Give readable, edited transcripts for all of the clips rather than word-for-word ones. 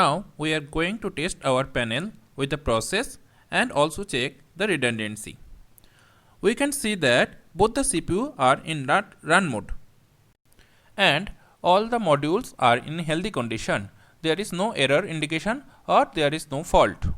Now we are going to test our panel with the process and also check the redundancy. We can see that both the CPU are in run mode and all the modules are in healthy condition. There is no error indication or there is no fault.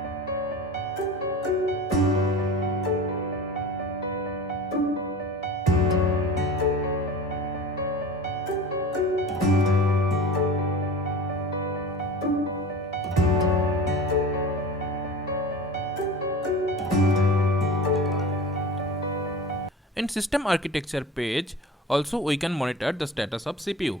In system architecture page, also we can monitor the status of CPU.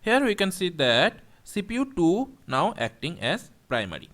Here we can see that CPU 2 now acting as primary.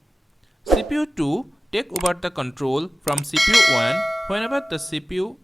CPU 2 take over the control from CPU 1 whenever the CPU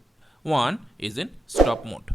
1 is in stop mode.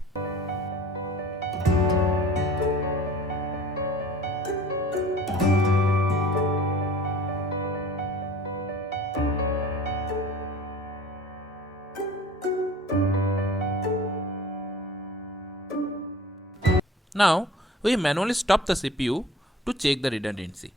Now we manually stop the CPU to check the redundancy.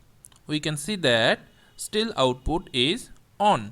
We can see that still output is on.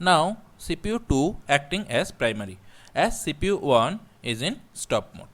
Now CPU 2 acting as primary as CPU 1 is in stop mode.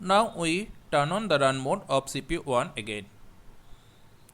Now we turn on the run mode of CPU 1 again.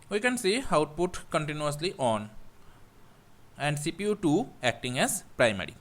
We can see output continuously on and CPU 2 acting as primary.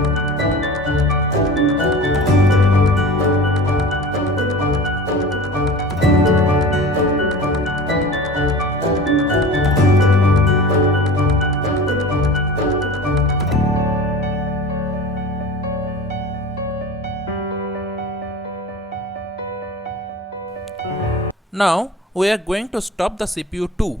Now we are going to stop the CPU 2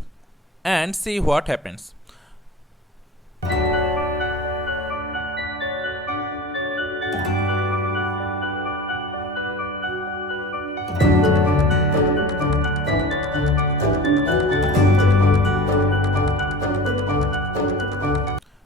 and see what happens.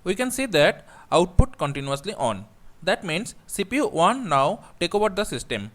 We can see that output continuously on. That means CPU 1 now take over the system.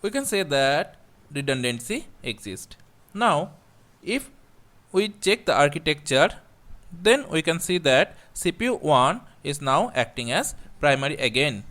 We can say that redundancy exists. Now if we check the architecture, then we can see that CPU 1 is now acting as primary again.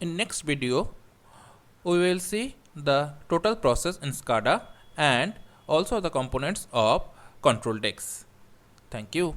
In next video we will see the total process in SCADA and also the components of control decks. Thank you.